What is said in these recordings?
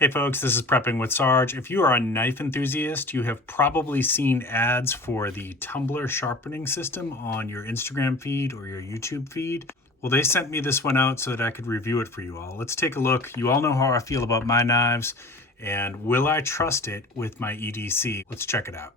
Hey folks, this is Prepping with Sarge. If you are a knife enthusiast, you have probably seen ads for the Tumbler Sharpening System on your Instagram feed or your YouTube feed. Well, they sent me this one out so that I could review it for you all. Let's take a look. You all know how I feel about my knives, and will I trust it with my EDC? Let's check it out.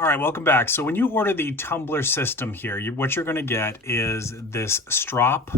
All right, welcome back. So when you order the Tumbler system here, what you're gonna get is this strop,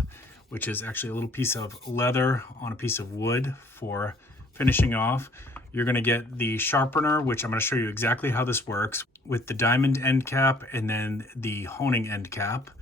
which is actually a little piece of leather on a piece of wood for finishing off. You're gonna get the sharpener, which I'm gonna show you exactly how this works, with the diamond end cap and then the honing end cap.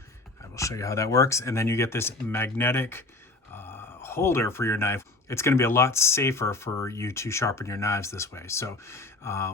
I will show you how that works. And then you get this magnetic holder for your knife. It's going to be a lot safer for you to sharpen your knives this way. So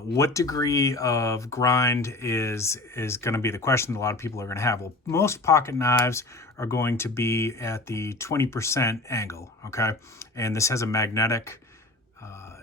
what degree of grind is going to be the question a lot of people are going to have. Well, most pocket knives are going to be at the 20% angle, okay? And this has a magnetic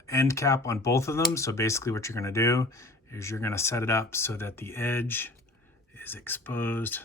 end cap on both of them. So basically what you're going to do is you're going to set it up so that the edge is exposed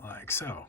like so.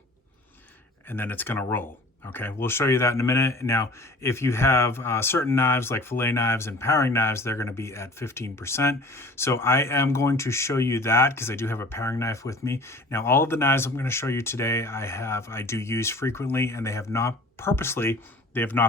And then it's going to roll. Okay, we'll show you that in a minute. Now, if you have certain knives like fillet knives and paring knives, they're going to be at 15%. So I am going to show you that because I do have a paring knife with me. Now, all of the knives I'm going to show you today, I do use frequently, and they have not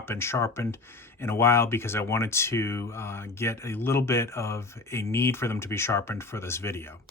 been sharpened in a while because I wanted to get a little bit of a need for them to be sharpened for this video.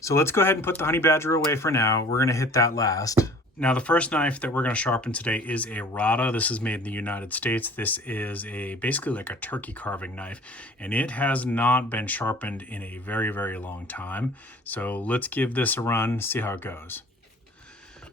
So let's go ahead and put the honey badger away for now. We're going to hit that last. Now, the first knife that we're going to sharpen today is a Rada. This is made in the United States. This is basically like a turkey carving knife, and it has not been sharpened in a very, very long time. So let's give this a run, see how it goes.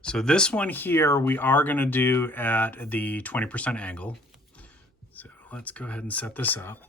So this one here, we are going to do at the 20% angle. So let's go ahead and set this up.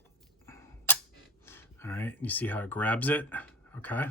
All right, you see how it grabs it? Okay.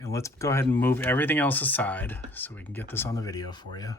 And let's go ahead and move everything else aside so we can get this on the video for you.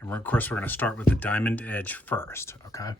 And of course, we're going to start with the diamond edge first, okay?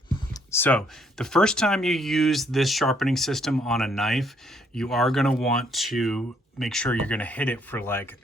So the first time you use this sharpening system on a knife, you are going to want to make sure you're going to hit it for like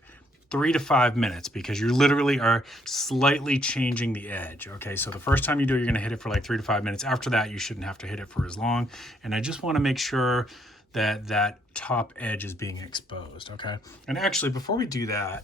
3 to 5 minutes because you literally are slightly changing the edge, okay? So the first time you do it, you're going to hit it for like 3 to 5 minutes. After that, you shouldn't have to hit it for as long. And I just want to make sure that top edge is being exposed, okay? And actually, before we do that,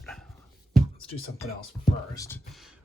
let's do something else first.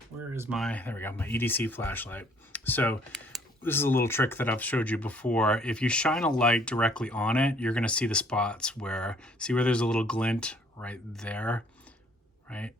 Where is there we go, my EDC flashlight. So this is a little trick that I've showed you before. If you shine a light directly on it, you're gonna see the spots see where there's a little glint right there, right?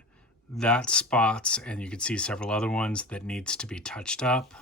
That spots, and you can see several other ones that needs to be touched up.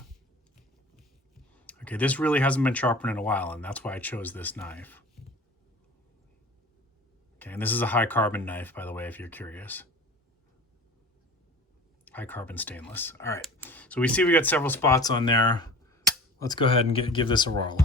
Okay, this really hasn't been sharpened in a while, and that's why I chose this knife. Okay, and this is a high carbon knife, by the way, if you're curious. High carbon stainless. All right, so we see we got several spots on there. Let's go ahead and give this a roll.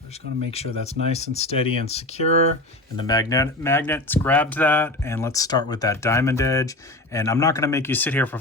We're just gonna make sure that's nice and steady and secure, and the magnets grabbed that, and let's start with that diamond edge. And I'm not gonna make you sit here for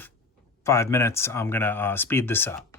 5 minutes. I'm gonna speed this up.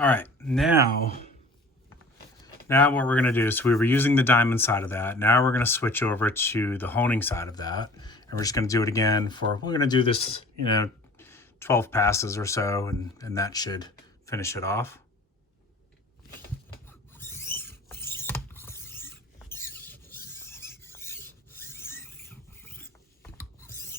All right, now what we're gonna do, so we were using the diamond side of that. Now we're gonna switch over to the honing side of that. And we're just gonna do it again we're gonna do this, 12 passes or so, and that should finish it off.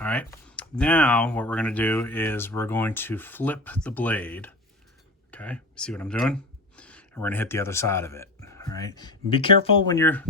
All right, now what we're gonna do is we're going to flip the blade. Okay, see what I'm doing? And we're gonna hit the other side of it, all right? And be careful when you're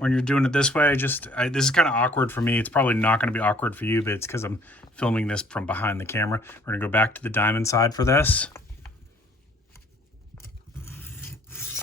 doing it this way. This is kind of awkward for me. It's probably not gonna be awkward for you, but it's because I'm filming this from behind the camera. We're gonna go back to the diamond side for this.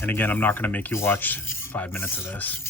And again, I'm not going to make you watch 5 minutes of this.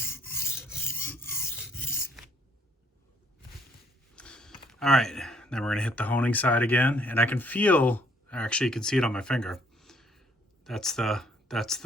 All right, then we're going to hit the honing side again, and I can feel, actually you can see it on my finger. That's the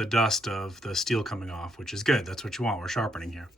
dust of the steel coming off, which is good. That's what you want. We're sharpening here.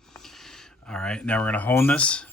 All right, now we're going to hone this.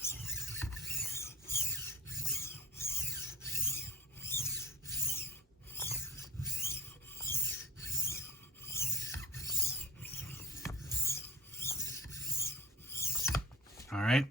All right,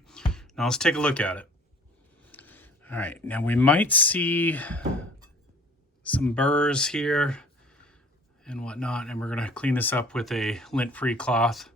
now let's take a look at it. All right, now we might see some burrs here and whatnot, and we're gonna clean this up with a lint-free cloth.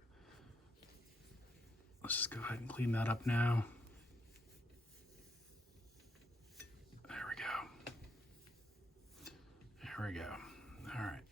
Let's just go ahead and clean that up now. There we go. There we go. All right.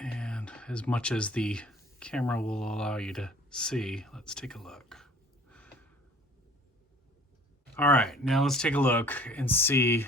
And as much as the camera will allow you to see, let's take a look. All right, now let's take a look and see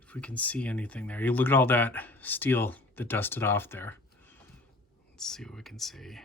if we can see anything there. You look at all that steel that dusted off there. Let's see what we can see.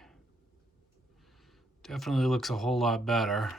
Definitely looks a whole lot better.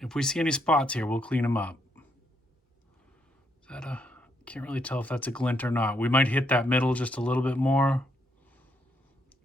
If we see any spots here, we'll clean them up. Is that a, can't really tell if that's a glint or not. We might hit that middle just a little bit more.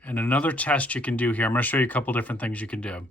And another test you can do here, I'm going to show you a couple different things you can do.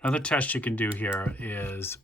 Another test you can do here is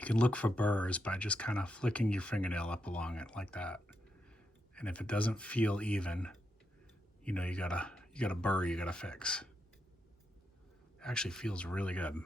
you can look for burrs by just kind of flicking your fingernail up along it like that. And if it doesn't feel even, you know you got a burr you got to fix. It actually feels really good.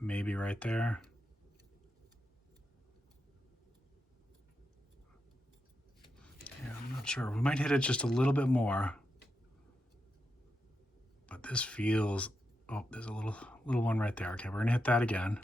Maybe right there. Yeah, I'm not sure. We might hit it just a little bit more. But this feels, oh, there's a little one right there. Okay, we're gonna hit that again.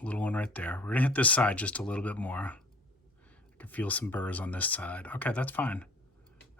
A little one right there. We're gonna hit this side just a little bit more. I can feel some burrs on this side. Okay, that's fine.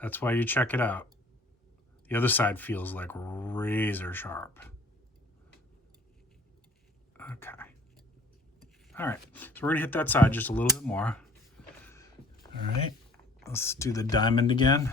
That's why you check it out. The other side feels like razor sharp. Okay. All right, so we're gonna hit that side just a little bit more. All right, let's do the diamond again.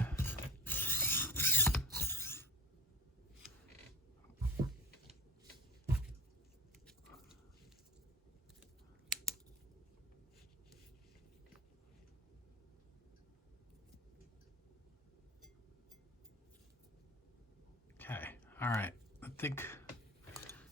Okay, all right, I think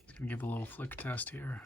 it's gonna give a little flick test here.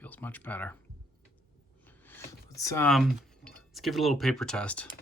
Feels much better. Let's give it a little paper test.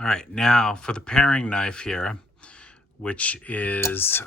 All right, now for the paring knife here, which is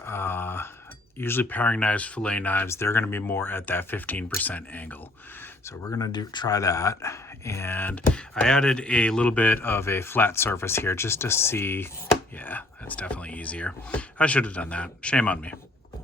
usually paring knives, fillet knives, they're gonna be more at that 15% angle. So we're gonna try that. And I added a little bit of a flat surface here just to see, yeah, that's definitely easier. I should have done that, shame on me. All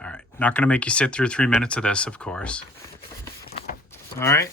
right, not gonna make you sit through 3 minutes of this, of course. All right,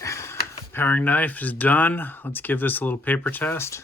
paring knife is done. Let's give this a little paper test.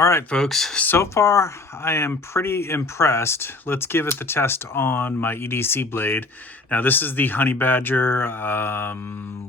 All right, folks, so far I am pretty impressed. Let's give it the test on my EDC blade. Now this is the Honey Badger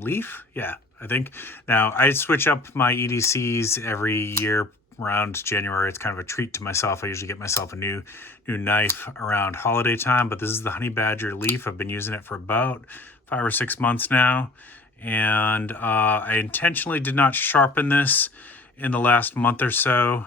leaf, yeah, I think. Now I switch up my EDCs every year around January. It's kind of a treat to myself. I usually get myself a new knife around holiday time, but this is the Honey Badger leaf. I've been using it for about 5 or 6 months now, and I intentionally did not sharpen this in the last month or so.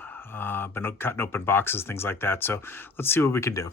Been cutting open boxes, things like that. So let's see what we can do.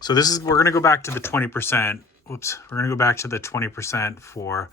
So this is, we're going to go back to the 20%. Whoops. We're going to go back to the 20% for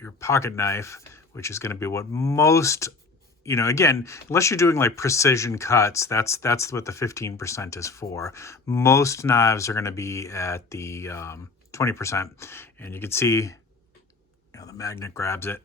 your pocket knife, which is going to be what most, you know, again, unless you're doing like precision cuts, that's what the 15% is for. Most knives are going to be at the 20%. And you can see, you know, the magnet grabs it.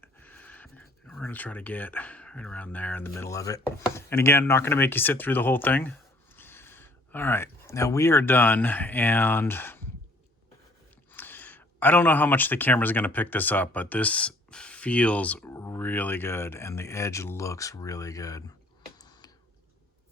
We're going to try to get right around there in the middle of it. And again, not going to make you sit through the whole thing. All right, now we are done, and I don't know how much the camera is going to pick this up, but this feels really good, and the edge looks really good.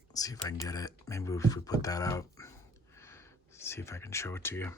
Let's see if I can get it. Maybe if we put that out, see if I can show it to you.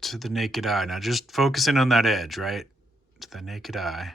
To the naked eye. Now just focusing on that edge, right? To the naked eye.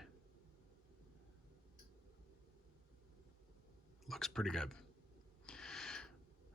Looks pretty good.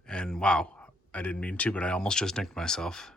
And wow, I didn't mean to, but I almost just nicked myself.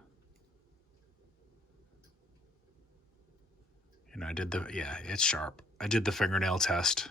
You know, I did the, yeah, it's sharp. I did the fingernail test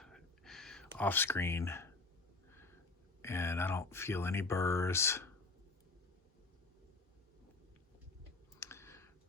off screen, and I don't feel any burrs.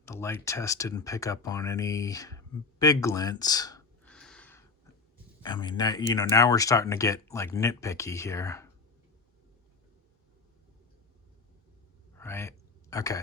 The light test didn't pick up on any big glints. I mean, now, you know, now we're starting to get like nitpicky here. Right? Okay.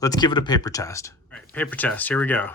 Let's give it a paper test. All right, paper test. Here we go.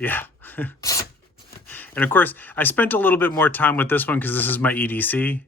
Yeah. And of course, I spent a little bit more time with this one because this is my EDC.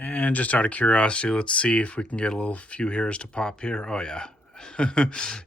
And just out of curiosity, let's see if we can get a few hairs to pop here. Oh yeah.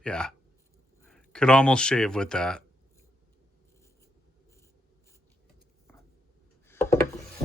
Yeah. Could almost shave with that.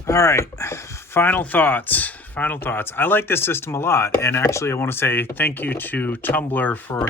All right. Final thoughts. Final thoughts. I like this system a lot. And actually, I want to say thank you to Tumbler for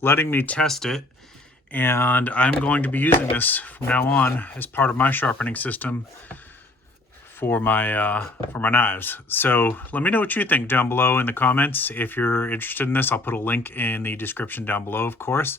letting me test it. And I'm going to be using this from now on as part of my sharpening system for my knives. So let me know what you think down below in the comments. If you're interested in this, I'll put a link in the description down below, of course,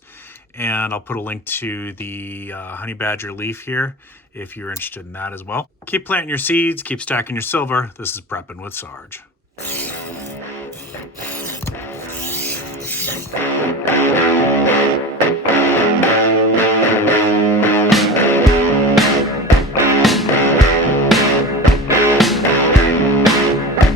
and I'll put a link to the Honey Badger leaf here if you're interested in that as well. Keep planting your seeds, keep stacking your silver. This is Prepping with Sarge.